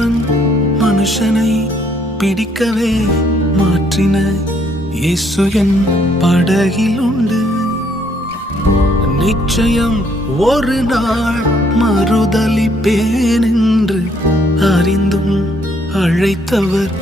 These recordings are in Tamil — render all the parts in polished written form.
தேவன் மனுஷனை பிடிக்கவே மாற்றின இயேசு என் படகில் உண்டு. நிச்சயம் ஒரு நாள் மறுதலிப்பேன் என்று அறிந்தும் அழைத்தவர்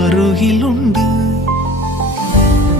அருகில் உண்டு.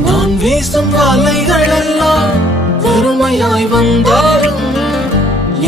நான் வீசும் வலைகள் எல்லாம் வெறுமையாய் வந்தாலும்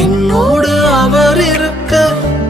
என்னோடு அவர் இருக்க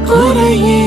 குறையே